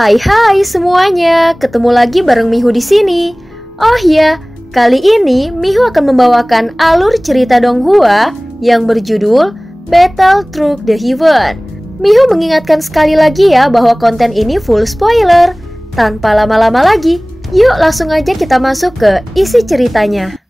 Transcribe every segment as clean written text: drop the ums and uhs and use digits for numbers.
Hai semuanya, ketemu lagi bareng Mihu di sini. Oh ya, kali ini Mihu akan membawakan alur cerita Donghua yang berjudul Battle Through the Heaven. Mihu mengingatkan sekali lagi ya bahwa konten ini full spoiler. Tanpa lama-lama lagi, yuk langsung aja kita masuk ke isi ceritanya.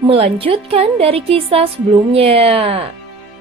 Melanjutkan dari kisah sebelumnya.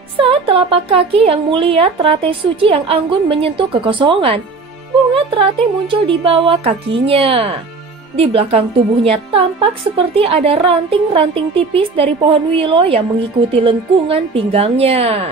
Saat telapak kaki yang mulia teratai suci yang anggun menyentuh kekosongan, bunga teratai muncul di bawah kakinya. Di belakang tubuhnya tampak seperti ada ranting-ranting tipis dari pohon willow yang mengikuti lengkungan pinggangnya.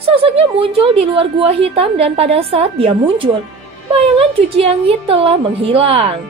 Sosoknya muncul di luar gua hitam dan pada saat dia muncul, bayangan Cuci Yi telah menghilang.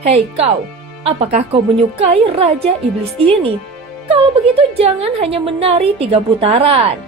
Hei kau, apakah kau menyukai Raja Iblis ini? Kalau begitu jangan hanya menari 3 putaran.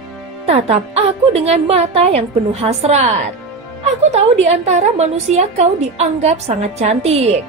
Tatap aku dengan mata yang penuh hasrat. Aku tahu di antara manusia kau dianggap sangat cantik.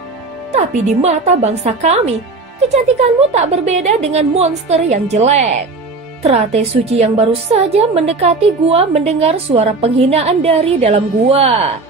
Tapi di mata bangsa kami, kecantikanmu tak berbeda dengan monster yang jelek. Teratai suci yang baru saja mendekati gua mendengar suara penghinaan dari dalam gua.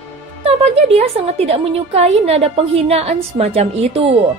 Tampaknya dia sangat tidak menyukai nada penghinaan semacam itu.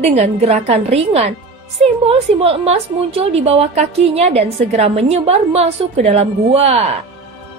Dengan gerakan ringan, simbol-simbol emas muncul di bawah kakinya dan segera menyebar masuk ke dalam gua.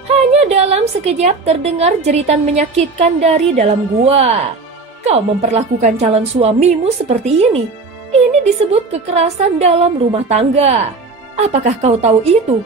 Hanya dalam sekejap terdengar jeritan menyakitkan dari dalam gua. Kau memperlakukan calon suamimu seperti ini. Ini disebut kekerasan dalam rumah tangga. Apakah kau tahu itu?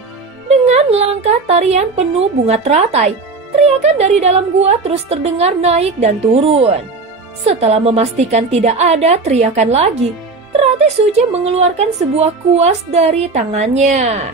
Dengan langkah tarian penuh bunga teratai, teriakan dari dalam gua terus terdengar naik dan turun. Setelah memastikan tidak ada teriakan lagi, teratai suci mengeluarkan sebuah kuas dari tangannya.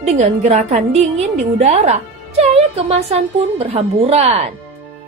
Dengan gerakan dingin di udara, cahaya keemasan pun berhamburan.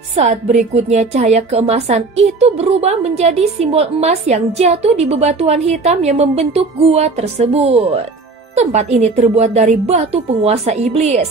Saat berikutnya cahaya keemasan itu berubah menjadi simbol emas yang jatuh di bebatuan hitam yang membentuk gua tersebut. Tempat ini terbuat dari batu penguasa iblis.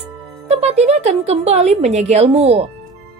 Tempat ini akan kembali menyegelmu.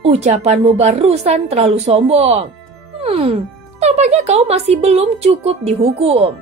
Ucapanmu barusan terlalu sombong. Tampaknya kau masih belum cukup dihukum.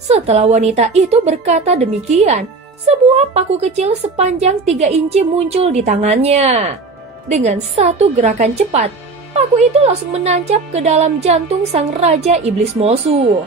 Setelah wanita itu berkata demikian, sebuah paku kecil sepanjang 3 inci muncul di tangannya. Dengan satu gerakan cepat, paku itu langsung menancap ke dalam jantung sang Raja Iblis Mosu.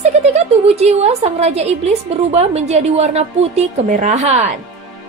Seketika tubuh jiwa sang Raja Iblis berubah menjadi warna putih kemerahan.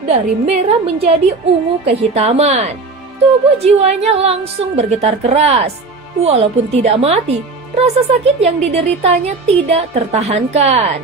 Dari merah menjadi ungu kehitaman. Tubuh jiwanya langsung bergetar keras. Walaupun tidak mati, rasa sakit yang dideritanya tidak tertahankan.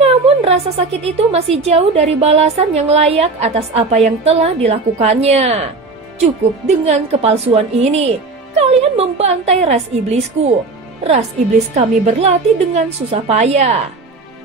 Namun rasa sakit itu masih jauh dari balasan yang layak atas apa yang telah dilakukannya. Cukup dengan kepalsuan ini, kalian membantai ras iblisku. Ras iblis kami berlatih dengan susah payah.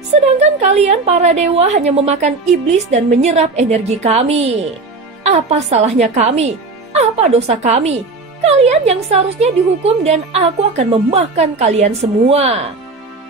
Sedangkan kalian para dewa hanya memakan iblis dan menyerap energi kami. Apa salahnya kami? Apa dosa kami? Kalian yang seharusnya dihukum dan aku akan memakan kalian semua.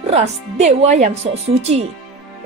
Ras dewa yang sok suci.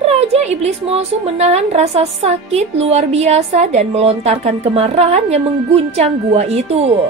Raja Iblis Mosu menahan rasa sakit luar biasa dan melontarkan kemarahan yang mengguncang gua itu.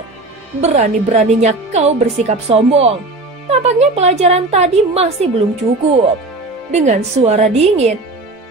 Berani-beraninya kau bersikap sombong. Tampaknya pelajaran tadi masih belum cukup. Dengan suara dingin,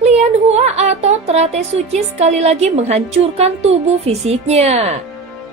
Lian Hua atau teratai suci sekali lagi menghancurkan tubuh fisiknya.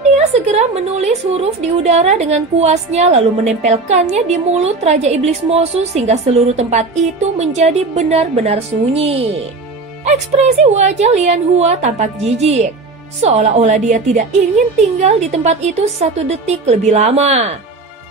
Dia segera menulis huruf di udara dengan kuasnya lalu menempelkannya di mulut Raja Iblis Mosu sehingga seluruh tempat itu menjadi benar-benar sunyi. Ekspresi wajah Lian Hua tampak jijik, seolah-olah dia tidak ingin tinggal di tempat itu 1 detik lebih lama.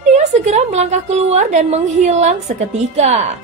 Dia segera melangkah keluar dan menghilang seketika.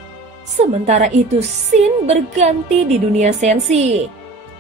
Sementara itu Sin berganti di dunia sensi.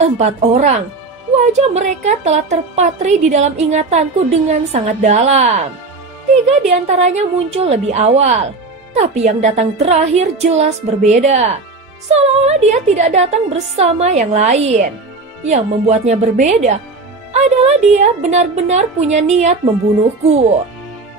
4 orang. Wajah mereka telah terpatri di dalam ingatanku dengan sangat dalam. 3 diantaranya muncul lebih awal, tapi yang datang terakhir jelas berbeda. Seolah-olah dia tidak datang bersama yang lain. Yang membuatnya berbeda adalah dia benar-benar punya niat membunuhku.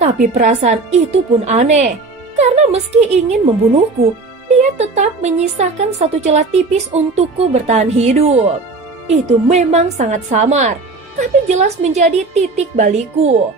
Tapi perasaan itu pun aneh, karena meski ingin membunuhku, dia tetap menyisakan 1 celah tipis untukku bertahan hidup. Itu memang sangat samar, tapi jelas menjadi titik balikku.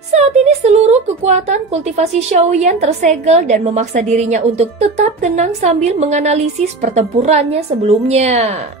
Saat ini seluruh kekuatan kultivasi Xiaoyan tersegel dan memaksa dirinya untuk tetap tenang sambil menganalisis pertempurannya sebelumnya.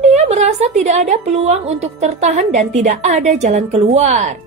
Dia merasa tidak ada peluang untuk tertahan dan tidak ada jalan keluar.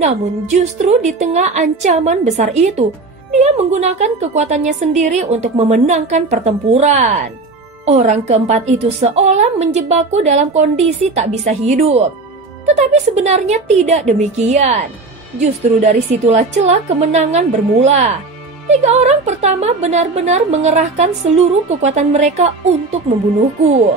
Namun justru di tengah ancaman besar itu, dia menggunakan kekuatannya sendiri untuk memenangkan pertempuran. Orang keempat itu seolah menjebakku dalam kondisi tak bisa hidup. Tetapi sebenarnya tidak demikian. Justru dari situlah celah kemenangan bermula. 3 orang pertama benar-benar mengerahkan seluruh kekuatan mereka untuk membunuhku.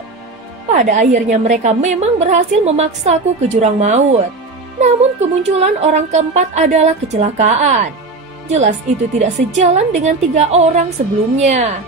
Pada akhirnya mereka memang berhasil memaksaku ke jurang maut. Namun kemunculan orang keempat adalah kecelakaan. Jelas itu tidak sejalan dengan 3 orang sebelumnya.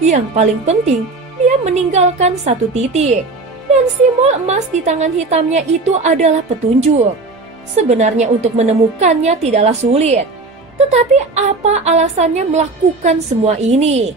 Yang paling penting, dia meninggalkan satu titik. Dan simbol emas di tangan hitamnya itu adalah petunjuk. Sebenarnya untuk menemukannya tidaklah sulit. Tetapi apa alasannya melakukan semua ini?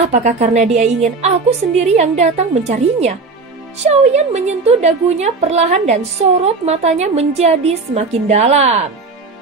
Apakah karena dia ingin aku sendiri yang datang mencarinya? Xiaoyan menyentuh dagunya perlahan dan sorot matanya menjadi semakin dalam.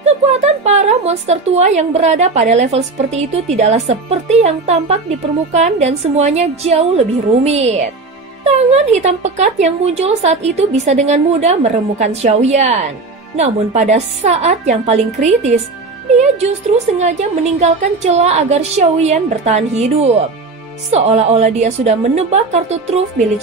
Kekuatan para monster tua yang berada pada level seperti itu tidaklah seperti yang tampak di permukaan dan semuanya jauh lebih rumit. Tangan hitam pekat yang muncul saat itu bisa dengan mudah meremukkan Xiaoyan. Namun pada saat yang paling kritis, dia justru sengaja meninggalkan celah agar Xiaoyan bertahan hidup. Seolah-olah dia sudah menebak kartu truf milik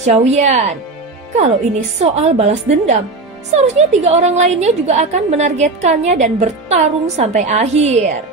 Xiaoyan. Kalau ini soal balas dendam, seharusnya 3 orang lainnya juga akan menargetkannya dan bertarung sampai akhir.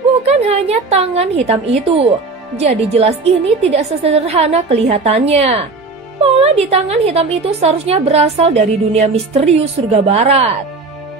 Bukan hanya tangan hitam itu, jadi jelas ini tidak sesederhana kelihatannya. Pola di tangan hitam itu seharusnya berasal dari dunia misterius surga barat.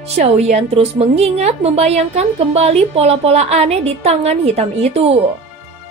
Xiaoyan terus mengingat membayangkan kembali pola-pola aneh di tangan hitam itu.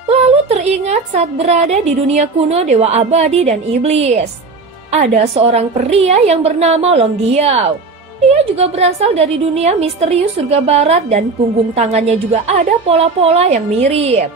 Lalu teringat saat berada di dunia kuno Dewa Abadi dan Iblis. Ada seorang pria yang bernama Long Diao. Dia juga berasal dari dunia misterius surga barat dan punggung tangannya juga ada pola-pola yang mirip.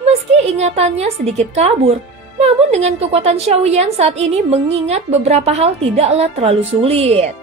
Meski ingatannya sedikit kabur, namun dengan kekuatan Xiaoyan saat ini mengingat beberapa hal tidaklah terlalu sulit.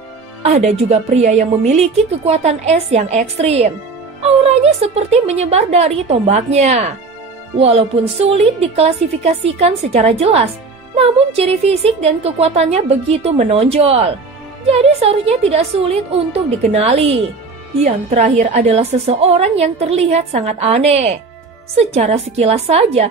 Ada juga pria yang memiliki kekuatan es yang ekstrim. Auranya seperti menyebar dari tombaknya. Walaupun sulit diklasifikasikan secara jelas, namun ciri fisik dan kekuatannya begitu menonjol. Jadi seharusnya tidak sulit untuk dikenali. Yang terakhir adalah seseorang yang terlihat sangat aneh. Secara sekilas saja,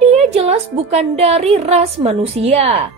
dia jelas bukan dari ras manusia.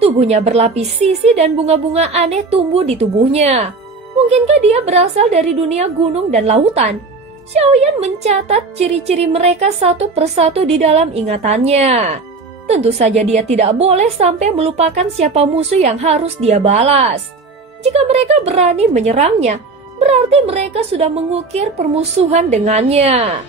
Tubuhnya berlapis sisi dan bunga-bunga aneh tumbuh di tubuhnya. Mungkinkah dia berasal dari dunia gunung dan lautan? Xiaoyan mencatat ciri-ciri mereka satu persatu di dalam ingatannya. Tentu saja dia tidak boleh sampai melupakan siapa musuh yang harus dia balas. Jika mereka berani menyerangnya, berarti mereka sudah mengukir permusuhan dengannya.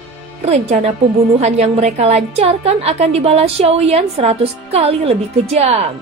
Rencana pembunuhan yang mereka lancarkan akan dibalas Xiaoyan 100 kali lebih kejam.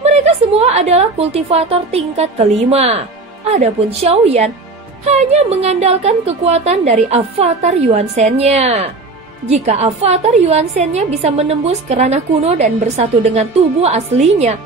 Mereka semua adalah kultivator tingkat kelima. Adapun Xiaoyan hanya mengandalkan kekuatan dari avatar Yuan Shen-nya. Jika avatar Yuan Shen-nya bisa menembus ke ranah kuno dan bersatu dengan tubuh aslinya,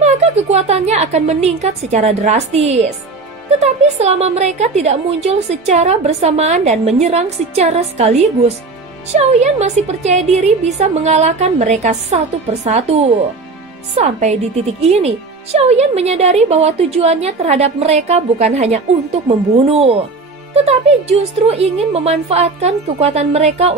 maka kekuatannya akan meningkat secara drastis. Tetapi selama mereka tidak muncul secara bersamaan dan menyerang secara sekaligus, Xiaoyan masih percaya diri bisa mengalahkan mereka satu persatu. Sampai di titik ini, Xiaoyan menyadari bahwa tujuannya terhadap mereka bukan hanya untuk membunuh, tetapi justru ingin memanfaatkan kekuatan mereka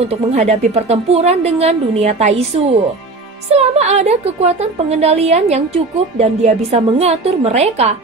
untuk menghadapi pertempuran dengan dunia Taisu. Selama ada kekuatan pengendalian yang cukup dan dia bisa mengatur mereka,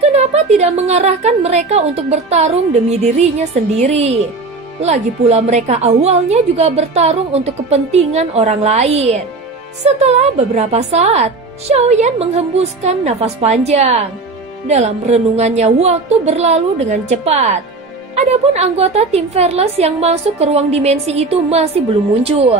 kenapa tidak mengarahkan mereka untuk bertarung demi dirinya sendiri? Lagi pula mereka awalnya juga bertarung untuk kepentingan orang lain. Setelah beberapa saat, Xiaoyan menghembuskan nafas panjang. Dalam renungannya waktu berlalu dengan cepat. Adapun anggota tim Fearless yang masuk ke ruang dimensi itu masih belum muncul.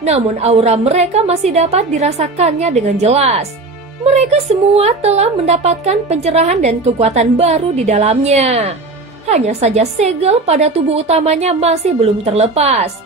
Namun aura mereka masih dapat dirasakannya dengan jelas. Mereka semua telah mendapatkan pencerahan dan kekuatan baru di dalamnya. Hanya saja segel pada tubuh utamanya masih belum terlepas.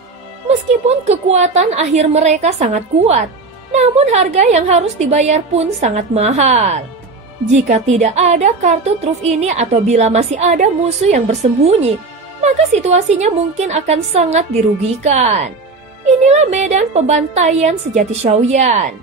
Meskipun kekuatan akhir mereka sangat kuat, namun harga yang harus dibayar pun sangat mahal. Jika tidak ada kartu truf ini atau bila masih ada musuh yang bersembunyi, maka situasinya mungkin akan sangat dirugikan. Inilah medan pembantaian sejati Xiaoyan.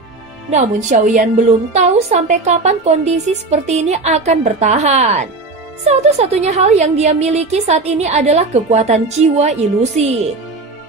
Namun Xiaoyan belum tahu sampai kapan kondisi seperti ini akan bertahan. Satu-satunya hal yang dia miliki saat ini adalah kekuatan jiwa ilusi.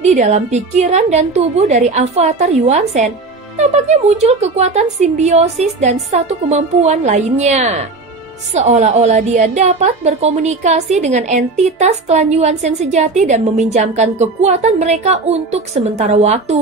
Di dalam pikiran dan tubuh dari avatar Yuan Shen, tampaknya muncul kekuatan simbiosis dan satu kemampuan lainnya. Seolah-olah dia dapat berkomunikasi dengan entitas klan Yuan Shen sejati dan meminjamkan kekuatan mereka untuk sementara waktu.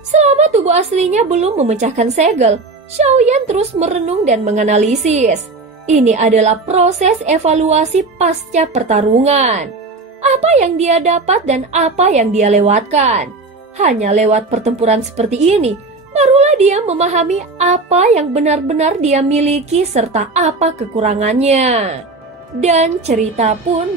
Selama tubuh aslinya belum memecahkan segel, Xiaoyan terus merenung dan menganalisis. Ini adalah proses evaluasi pasca pertarungan. Apa yang dia dapat dan apa yang dia lewatkan. Hanya lewat pertempuran seperti ini, barulah dia memahami apa yang benar-benar dia miliki serta apa kekurangannya. Dan cerita pun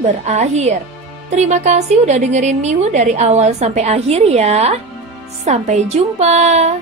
berakhir. Terima kasih udah dengerin Mihu dari awal sampai akhir ya. Sampai jumpa.